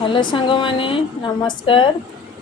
Hello सांग माने नमस्कार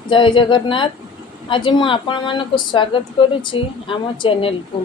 जय जगन्नाथ। आज मु आपण मानक स्वागत करुछि आम चैनल को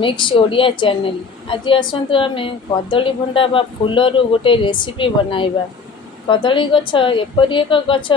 मिक्स ओडिया चैनल। आज आसतु आमे कदली भंडा बा फूलरू गोटे रेसिपी बनाइबा। कदली गछ एपरि एक गछ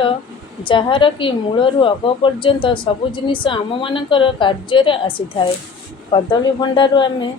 जहार कि मूलरू अग पर्यंत सबु जिनिस आम मानकर कार्य आसी थाए। कदली भंडारू आमे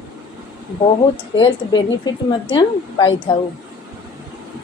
बहुत हेल्थ बेनिफिट मध्य पाई थाउ।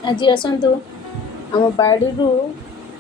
आज आसतु आम बाड़ीरू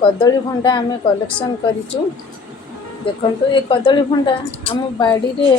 कदली भंडा आमे कलेक्शन करिचु। देखंतु ये कदली भंडा आम बाड़ी रे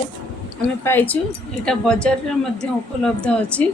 आमे पाइचु। एटा बाजार रे मध्य उपलब्ध अछि।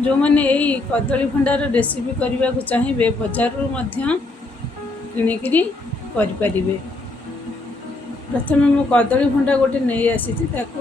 जो माने एई कदली भंडार रेसिपी करबा को चाहिबे बाजार रू मध्य किनिकरी करि परिबे। प्रथमे मु कदली भंडा गोटे नै आसीछि ताकू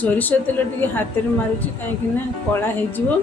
सोरिष तेल टिके हाथ रे मारुछि काहे कि ना कळा हे जिवो।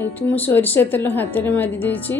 एठी मु सोरिष तेल हाथ रे मारि देछि।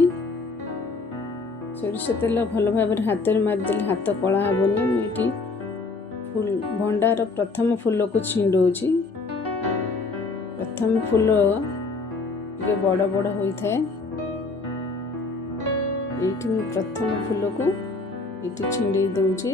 सोरिष तेल भल भाबरे हाथ रे मारि देले हाथ कळा हबोनी। मु एठी फूल भंडार प्रथम फूल को छिंडोछि। प्रथम फूल टिके बड़ बड़ होई थाए। एठी मु प्रथम फूल को एठी छिंडे दउछि।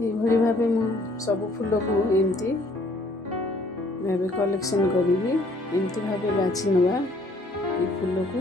ए भली भाबे मु सब फूल को एमती भावे कलेक्शन करिबी। एमती भावे बाछि नवा ए फूल को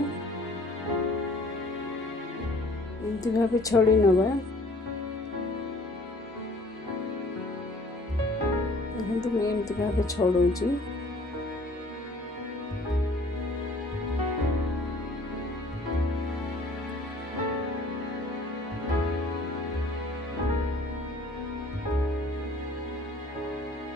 एमती भावे छड़ी नवा। देखंतु मैं एमती भावे छड़ौछि।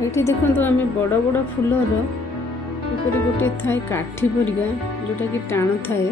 एठी देखंतु आमे बड़ बड़ फूलर ऊपर गोटे थाए काठी परिका जोटा कि टाण थाए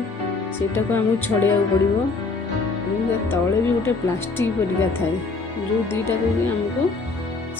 सेटा को हमहु छड़िया पड़िबो। तळे भी गोटे प्लास्टिक परिका थाए जो दुईटा को भी हमको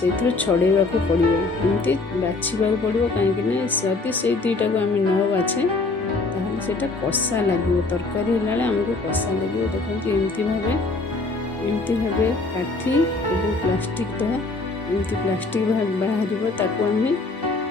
सेथरो छड़ेबा को पड़िबो। एमती बाछिबा को पड़िबो काहे कि ना यदि से दुईटा को आमे न बाछे ताहले सेटा कसा लागिबो। तरकारी हेलाले हमको कसा लागिबो। देखंतु एमती भाबे काठी एवं प्लास्टिक टा एमती प्लास्टिक बाहर ताकू आमे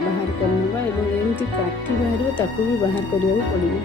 बाहर करनबा एवं एमती काठी बाहर ताकू भी बाहर करिया पड़िबो।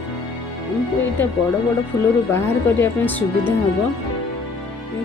हमको एटा बड़ बड़ फूलरू बाहर करिया पे सुविधा हबो।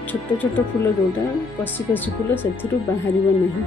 छोट छोट फूल जोटा कसी कसी फूल सेथिरु बाहरिबो नहीं।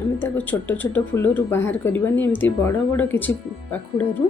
आमे ताको छोट छोट फूलरू बाहर करबानी एमती बड़ बड़ किछि पाखुडारू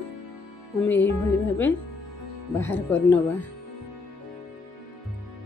आमे एई भली भाबे बाहर करनबा।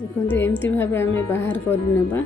देखंतु एमती भाबे आमे बाहर करनबा।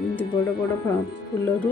एमती बड़ बड़ फूलरू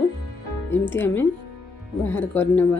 एमती आमे बाहर करनबा।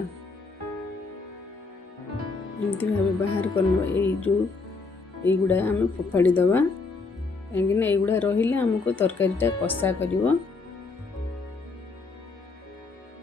एमती भाबे बाहर करनबा। एई जो एई गुडा आमे फोपाड़ी दबा काहेकि ना एई गुडा रहिले हमको तरकारीटा कसा करिवो।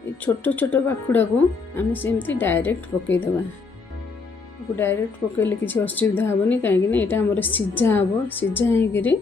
ए छोट छोट बाखुडा को आमे सेमती डायरेक्ट पकेई दबा। को डायरेक्ट पकेले किछि असुविधा हबनी काहेकि ना एटा हमर सिझा हबो। सिझा हेगिरी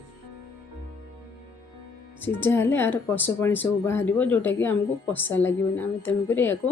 सिझा हेले आर कस पानी सब बाहरिबो जोटा कि हमको कसा लागिबो। आमे तेनु करे याको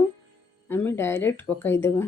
आमे डायरेक्ट पकाई देबा।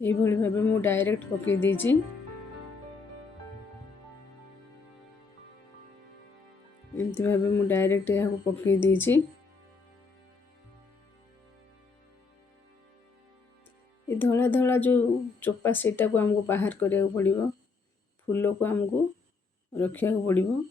एई भली भाबे मु डायरेक्ट पकेई देछि। एमती भाबे मु डायरेक्ट याको पकेई देछि। ए धला धला जो चोपा सेटा को हमको बाहर करिया पड़िबो। फूल को हमको रखिया पड़िबो।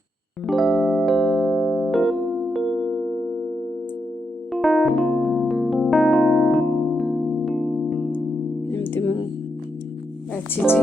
एमती मु बाछिछि।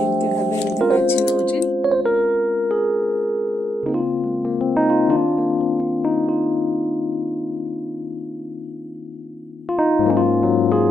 एमती भाबे एमती बाछि नउछि।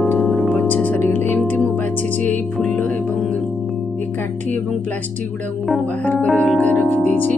एटा हमर बच्चा सरी गेले। एमती मु बाछिछि एई फूल एवं ए काठी एवं प्लास्टिक गुडा को बाहर कर अलगा रखी देछि।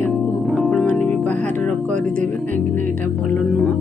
याको आपण माने भी बाहर କରିदेବେ, କାହିଁକିନା ଏଇଟା ଭଲ ନୁହଁ,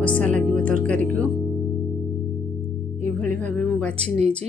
କଷା ଲାଗିବ ତରକାରୀକୁ। ଏଇଭଳି ଭାବେ ମୁଁ ବାଛି ନେଇଛି।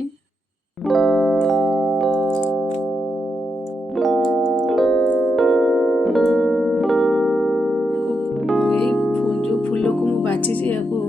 ଏଇ ଯେଉଁ ଫୁଲକୁ ମୁଁ ବାଛିଛି ୟାକୁ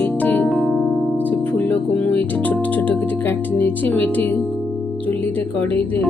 ଏଇଠି ସେ ଫୁଲକୁ ମୁଁ ଏଇଠି ଛୋଟ ଛୋଟ କରି କାଟି ନେଇଛି। ମୁଁ ଏଇଠି ଚୁଲିରେ କଡ଼େଇରେ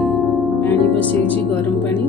ପାଣି ବସେଇଛି, ଗରମ ପାଣି।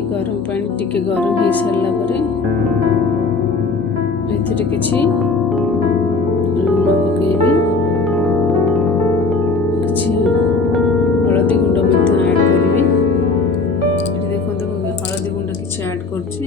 ଏ ଗରମ ପାଣି ଟିକେ ଗରମ ହେଇସାରିଲା ପରେ ଏଥିରେ କିଛି ଲୁଣ ପକେଇବି, କିଛି ହଳଦୀ ଗୁଣ୍ଡ ମଧ୍ୟ ଆଡ଼୍ କରିବି। ଏଠି ଦେଖନ୍ତୁ ମୁଁ ହଳଦୀ ଗୁଣ୍ଡ କିଛି ଆଡ଼୍ କରୁଛି।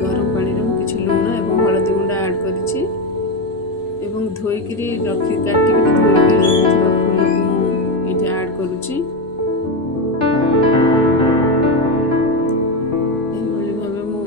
ଗରମ ପାଣିରେ ମୁଁ କିଛି ଲୁଣ ଏବଂ ହଳଦୀ ଗୁଣ୍ଡ ଆଡ଼୍ କରିଛି ଏବଂ କାଟିକିରି ରଖିଥିବା ଫୁଲକୁ ମୁଁ ଏଇଠି ଆଡ଼୍ କରୁଛି। ଏହିଭଳି ଭାବେ ମୁଁ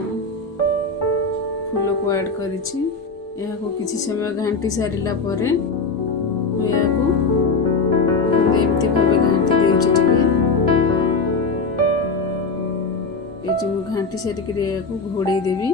ଫୁଲକୁ ଆଡ଼୍ କରିଛି। ଏହାକୁ କିଛି ସମୟ ଘାଣ୍ଟି ସାରିଲା ପରେ ମୁଁ ଏହାକୁ ଏମିତି ଭାବେ ଘାଣ୍ଟି ଦେଇଛି। ଟିକେ ଏଇଠି ମୁଁ ଘାଣ୍ଟି ସାରିକିରି ଏହାକୁ ଘୋଡ଼େଇ ଦେବି।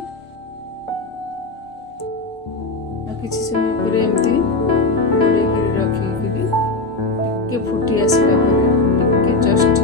ଆଉ କିଛି ସମୟ ପରେ ଏମିତି ଘୋଡ଼େଇକିରି ରଖିକିରି ଟିକେ ଫୁଟି ଆସିଲା ପରେ, ଟିକେ ଜଷ୍ଟ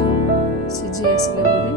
ସିଝି ଆସିଲା ପରେ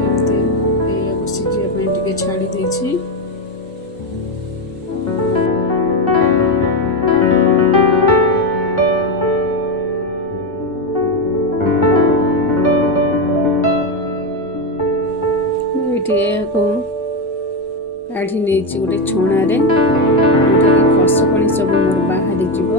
ଏମିତି ଏହାକୁ ସିଝିବା ପାଇଁ ଟିକେ ଛାଡ଼ି ଦେଇଛି। ଏଇଠି ଏହାକୁ କାଢ଼ି ନେଇଛି ଗୋଟେ ଛଣାରେ, ଯେଉଁଟାକି ଖସ ପାଣି ସବୁ ମୋର ବାହାରିଯିବ,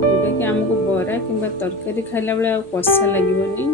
ଯେଉଁଟାକି ଆମକୁ ବରା କିମ୍ବା ତରକାରୀ ଖାଇଲା ବେଳେ ଆଉ କଷା ଲାଗିବନି।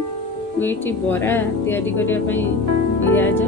ମୁଁ ଏଇଠି ବରା ତିଆରି କରିବା ପାଇଁ ପିଆଜ,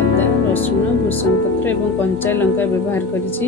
ଅଦା, ରସୁଣ, ଭୃଷଙ୍ଗ ପତ୍ର ଏବଂ କଞ୍ଚା ଲଙ୍କା ବ୍ୟବହାର କରିଛି।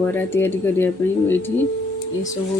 ବରା ତିଆରି କରିବା ପାଇଁ ମୁଁ ଏଇଠି ଏସବୁ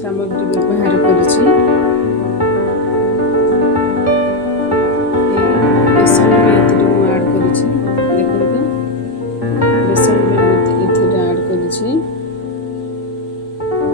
ସାମଗ୍ରୀ ବ୍ୟବହାର କରିଛି। ବେସନ ବି ଏଥିରେ ମୁଁ ଆଡ଼୍ କରିଛି। ଦେଖନ୍ତୁ, ବେସନ ବି ମୁଁ ଏଥିରେ ଆଡ଼୍ କରିଛି।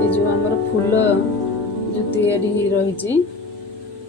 ଏ ଯେଉଁ ଆମର ଫୁଲ ଯେଉଁ ତିଆରି ହେଇ ରହିଛି,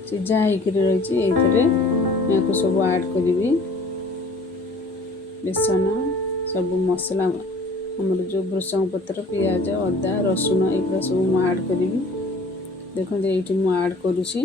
ସିଝା ହେଇକିରି ରହିଛି, ଏଇଥିରେ ଏହାକୁ ସବୁ ଆଡ଼୍ କରିବି। ବେସନ, ସବୁ ମସଲା, ଆମର ଯେଉଁ ଭୃଷଙ୍ଗ ପତ୍ର, ପିଆଜ, ଅଦା, ରସୁଣ, ଏଗୁଡ଼ା ସବୁ ମୁଁ ଆଡ଼୍ କରିବି। ଦେଖନ୍ତୁ ଏଇଠି ମୁଁ ଆଡ଼୍ କରୁଛି।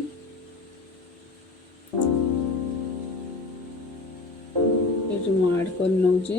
ଏଇଠି ମୁଁ ଆଡ଼୍ କରି ନେଉଛି।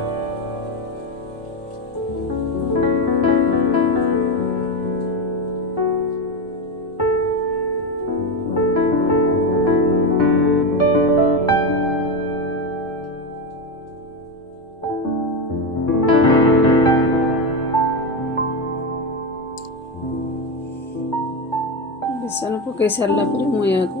ବେସନ ପକାଇ ସାରିଲା ପରେ ମୁଁ ଏହାକୁ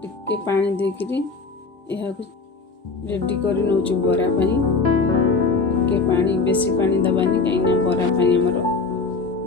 ଟିକେ ପାଣି ଦେଇକିରି ଏହାକୁ ରେଡ଼ି କରି ନେଉଛି ବରା ପାଇଁ। ଟିକେ ପାଣି, ବେଶୀ ପାଣି ଦେବାନି, କାହିଁକିନା ବରା ପାଇଁ ଆମର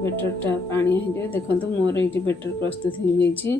ବେଟରଟା ପାଣିଆ ହେଇଯାଏ। ଦେଖନ୍ତୁ ମୋର ଏଇଠି ବେଟର ପ୍ରସ୍ତୁତ ହେଇଯାଇଛି।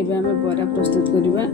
ଏବେ ଆମେ ବରା ପ୍ରସ୍ତୁତ କରିବା।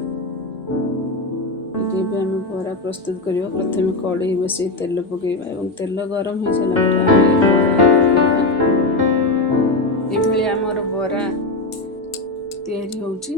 ଏବେ ଆମେ ବରା ପ୍ରସ୍ତୁତ କରିବା। ପ୍ରଥମେ କଡ଼େଇ ବସାଇ ତେଲ ପକାଇବା ଏବଂ ତେଲ ଗରମ ହେଇସାରିଲା ପରେ ଆମେ ଏଭଳି ଆମର ବରା ତିଆରି ହେଉଛି।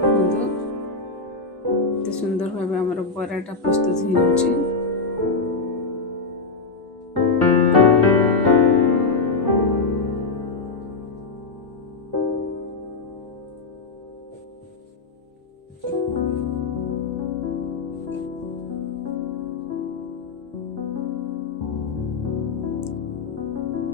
ଦେଖନ୍ତୁ ଏତେ ସୁନ୍ଦର ଭାବେ ଆମର ବରାଟା ପ୍ରସ୍ତୁତ ହେଇଯାଉଛି।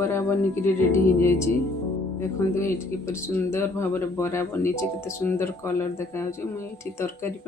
बरा बनिक रेडी हो जाइए। देखो ये किपर सुंदर भाव बरा बनी केते सुंदर कलर देखा मुझे तरकारी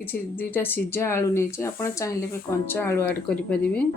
किसी दुईटा सीझा आलू नहीं आप चाहिए भी कंचा आलू आड करें।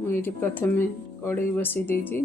मुझे प्रथम कड़ई बसई देती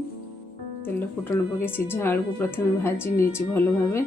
तेल फुटण पकई सीझा आलू को प्रथम भाजी नहीं भल भाव ये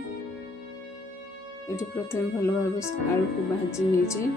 प्रथम भल भाव आलू को भाजी नहीं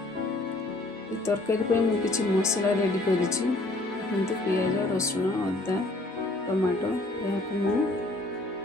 तरकारी मुझे किसी मसला रेडी कर पियाज रसुण अदा टमाटो यह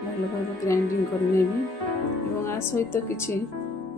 भल भाव ग्राइंडिंग करनेबी और आ सहित किसी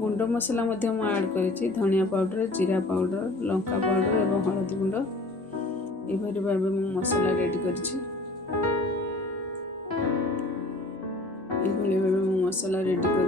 गुंड मसला आड कर धनिया पाउडर जीरा पाउडर लंका पाउडर और हलदी गुंड यह भाव मसला रेडी कर मसला रेडी कर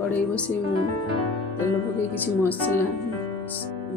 कड़ई बस तेल पकई किसी मसला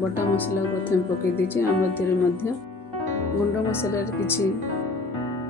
बटा मसला प्रथम पकई देती गुंड मसला किसी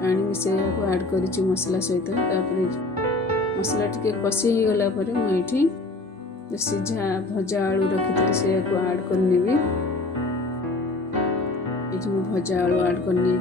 पानी मिसे आड कर मसला सहित मसला टी कषि हो गला मुझे सीझा भजा आलू रखी से आड करनी ये भजा आलू आड करनी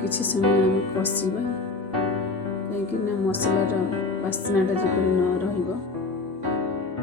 किसी समय आम कषा कहीं मसलार बास्नाटा जपर न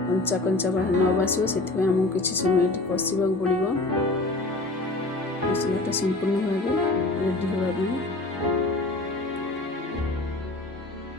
कंचा कंचा न बास से आमको किसी समय कषा पड़ो मसलाटा संपूर्ण भाव रेडी होगा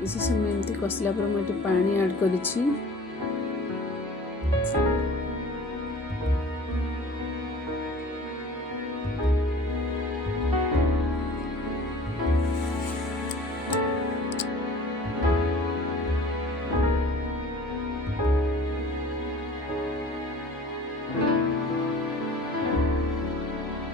किसी समय एमती कषला पर मुझे पानी आड कर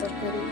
तरकारी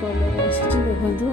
कलर आसी देखो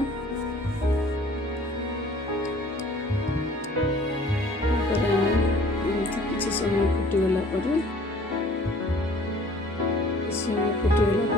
किसी समय फुटीगला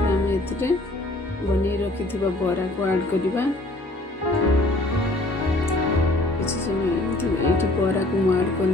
आम ए बन रखि बरा को आड करवा किसी समय ये बरा को आड कर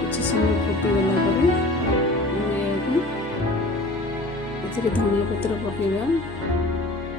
किसी समय फुटीगला धनिया पत्र पकेवा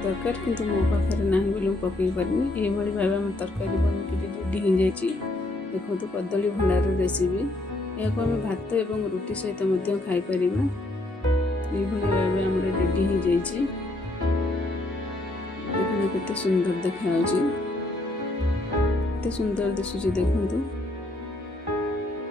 दरकार किंतु मो पाखे ना बोली पकई पार्नी ये भाव आम तरकारी बन रेडी हो जाए। देखो कदली भंडार रेसिपी यह आम भात और रुटी सहित खाईपर ये भाव आम रेडी हो जाए। देखो केते सुंदर देखा केते सुंदर दिशुची देखु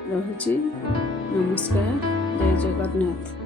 रहुची। नमस्कार, जय जगन्नाथ।